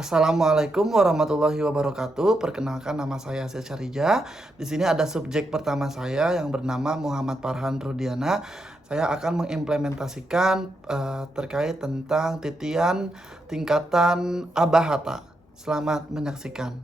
Assalamualaikum warahmatullahi wabarakatuh. Perkenalkan, nama saya Asil Syarija. Di sini ada subjek pertama saya yang bernama Muhammad Farhan Rudiana. Saya akan mengimplementasikan terkait tentang titian tingkatan abahata. Selamat menyaksikan.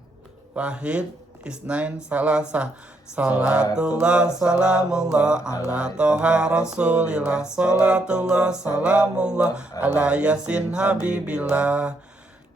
Wahid, Isnain, Salasa. Salatullah salamullah ala toha rasulillah. Salatullah salamullah ala yasin habibillah.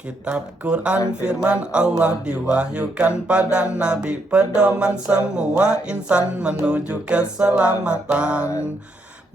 Kitab Quran firman Allah diwahyukan pada Nabi, pedoman semua insan menuju keselamatan.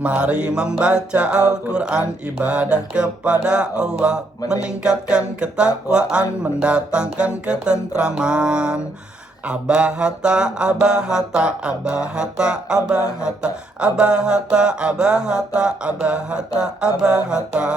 Mari membaca Al-Quran, ibadah kepada Allah, meningkatkan ketakwaan, mendatangkan ketentraman. Abahata, abahata, abahata, abahata, abahata, abahata, abahata, abahata.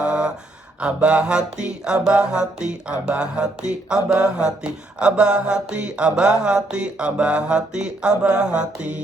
Abahati, abahati, abahati, abahati, abahati, abahati, abahati, abahati.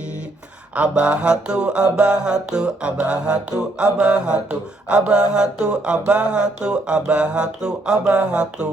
Abahatu, abahatu, abahatu, abahatu, abahatu, abahatu, abahatu, abahatu.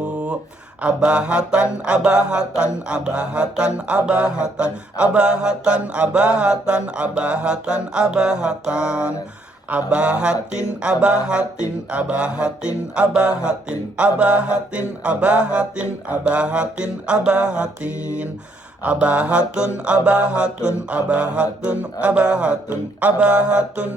Abahatan, abahatan, abahatan, abahatan, abahatan, abahatan, abahatan, abahatan. Abahatin, abahatin, abahatin, abahatin, abahatin, abahatin, abahatin, abahatin. Abahatun, abahatun, abahatun, abahatun, abahatun,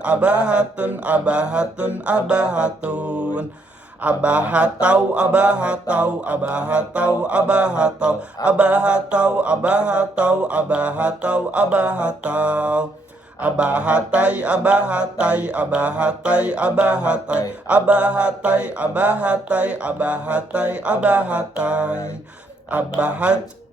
abahatun, abahatun, abahatun. Abahatau, abahatau, abahatau, abahatau, abahatau, abahatau, abahatau, abahatau. Abahatai, abahatai, abahatai, abahatai, abahatai, abahatai, abahatai, abahatai. Abahaj,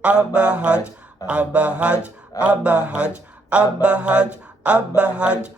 abahaj, abahaj, abahaj, abahaj, abahaj,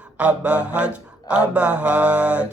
abahaj, abahaj.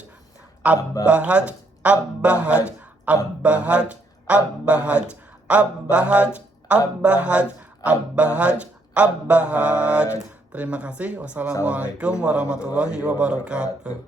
Abahaj, abahaj, abahaj, abahaj, abahaj, abahaj, abahaj, abahaj. Terima kasih. Wassalamualaikum warahmatullahi wabarakatuh.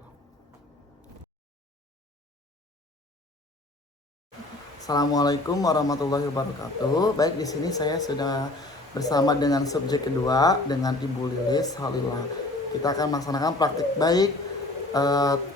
Assalamualaikum warahmatullahi wabarakatuh. Baik, di sini saya sudah bersama dengan subjek kedua dengan Ibu Lilis Halillah. Kita akan melaksanakan praktik baik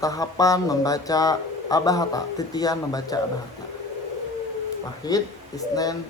tahapan membaca abahata, titian membaca abahata. Wahid, Isnain,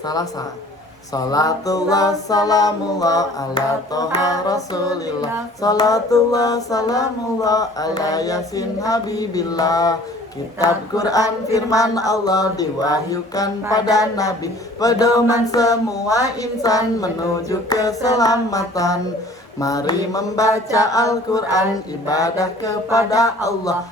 Salasa. Salatullah salamullah ala toha rasulillah. Salatullah salamullah ala yasin habibillah. Kitab Quran firman Allah diwahyukan pada Nabi, pedoman semua insan menuju keselamatan. Mari membaca Al-Quran, ibadah kepada Allah,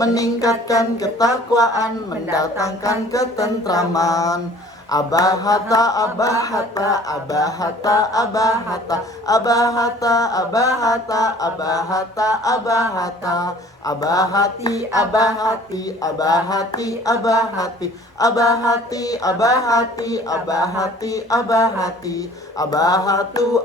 meningkatkan ketakwaan, mendatangkan ketentraman. Abahata, abahata, abahata, abahata, abahata, abahata, abahata, abahata. Abahati, abahati, abahati, abahati, abahati, abahati, abahati, abahati. Abahatu,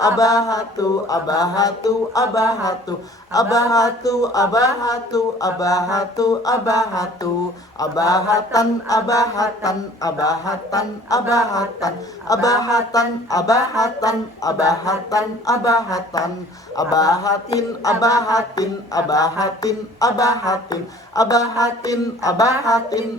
abahatu, abahatu, abahatu, abahatu, abahatu, abahatu, abahatu. Abahatan, abahatan, abahatan, abahatan, abahatan, abahatan, abahatan, abahatan. Abahatin, abahatin, abahatin, abahatin, abahatin, abahatin,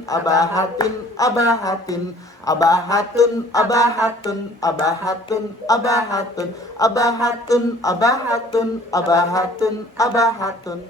abahatin, abahatin. Abahatun, abahatun, abahatun, abahatun, abahatun, abahatun, abahatun, abahatun.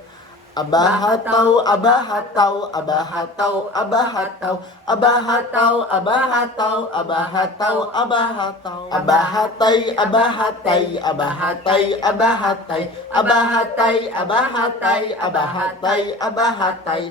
Abahatau, abahatau, abahatau, abahatau, abahatau, abahatau, abahatau, abahatau. Abahatai, abahatai, abahatai, abahatai, abahatai, abahatai, abahatai, abahatai.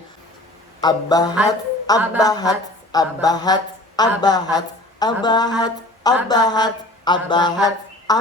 Abahat, abahat, abahat, abahat, abahat, abahat, abahat,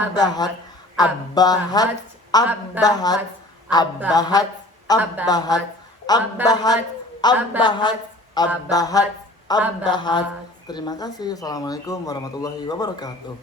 abahat, abahat, abahat, abahat, abahat, abahat, abahat, abahat, abahat. Terima kasih. Assalamualaikum warahmatullahi wabarakatuh.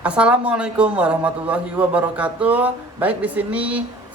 Assalamualaikum warahmatullahi wabarakatuh. Baik, di sini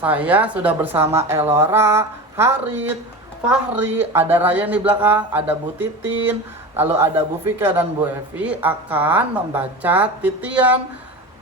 saya sudah bersama Elora, Harit, Fahri, ada Ryan di belakang, ada Bu Titin, Lalu ada Bu Vika dan Bu Evi akan membaca titian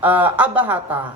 Abah Hatta.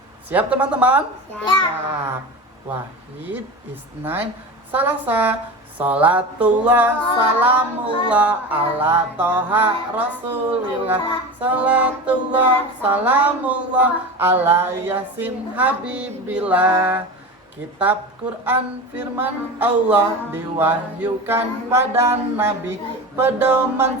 Siap teman-teman? Siap. Wahid, Isnain, Salasa. Salatullah, salamullah, ala toha rasulillah. Salatullah, salamullah, ala yasin habibillah. Kitab Quran firman Allah diwahyukan pada Nabi, pedoman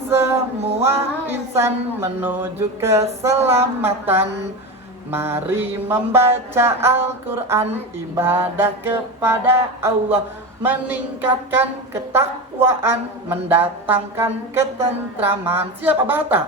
semua insan menuju keselamatan. Mari membaca Al-Quran, ibadah kepada Allah, meningkatkan ketakwaan, mendatangkan ketentraman. Siap Abah Hatta?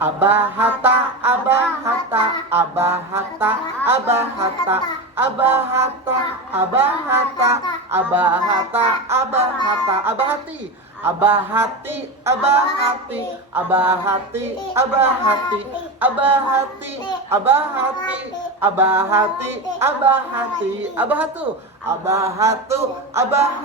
Abah Hatta, Abah Hatta, Abah Hatta, Abah Hatta, Abah Hatta, Abah Hatta, Abah Hatta, Abah Hatta, Abah Hati. Abah Hati, Abah Hati, Abah Hati, Abah Hati, Abah Hati, Abah Hati, Abah Hati, Abah Hati, Abah Hatu, Abah Hatu, Abah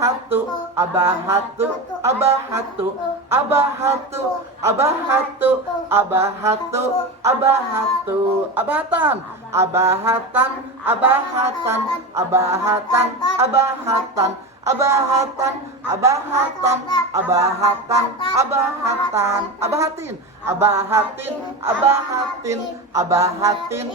Hatu, Abah Hatu, Abah Hatu, Abah Hatu, Abah Hatu, Abah Hatu, Abah Hatu, Abah Hatan, Abah Hatan, Abah Hatan, Abah Hatan, Abah Hatan, Abah Hatan, Abah Hatan, Abah Hatan, Abah Hatan, Abah Hatin, Abah Hatin, Abah Hatin, Abah Hatin,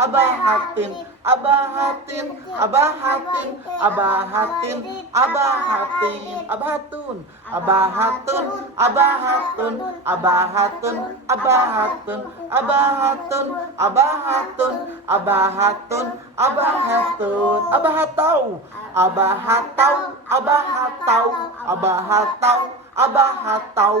Abah Hatin, Abah Hatin, Abah Hatin, Abah Hatin, Abah Hatin, Abah Hatun, Abah Hatun, Abah Hatun, Abah Hatun, Abah Hatun, Abah Hatun, Abah Hatun, Abah Hatun, Abah Hatun, Abah Hatau, Abah Hatau, Abah Hatau, Abah Hatau, Abah Hatau,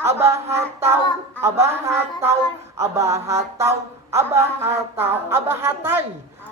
Abah Hatau, Abah Hatau, Abah Hatau, Abah Hatau, Abah Hatai,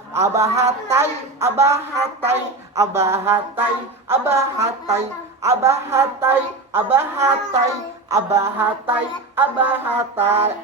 Abah Hatai, Abah Hatai, Abah Hatai, Abah Hatai, Abah Hatai, Abah Hatai, Abah Hatai, Abah Hatai,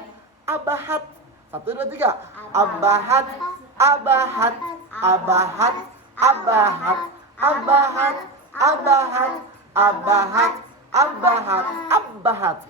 Abah Hat. 1, 2, 3. Abah Hat, Abah Hat, Abah Hat, Abah Hat, Abah Hat, Abah Hat, Abah Hat, Abah Hat, Abah Hat,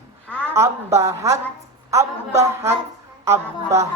Abah Hat, Abah Hat, Abah Hat, Abah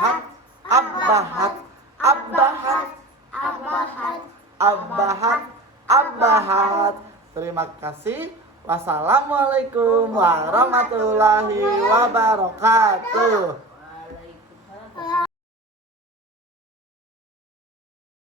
Hat, Abah Hat, Abah Hat, Abah Hat, Abah Hat. Terima kasih. Wassalamualaikum warahmatullahi wabarakatuh.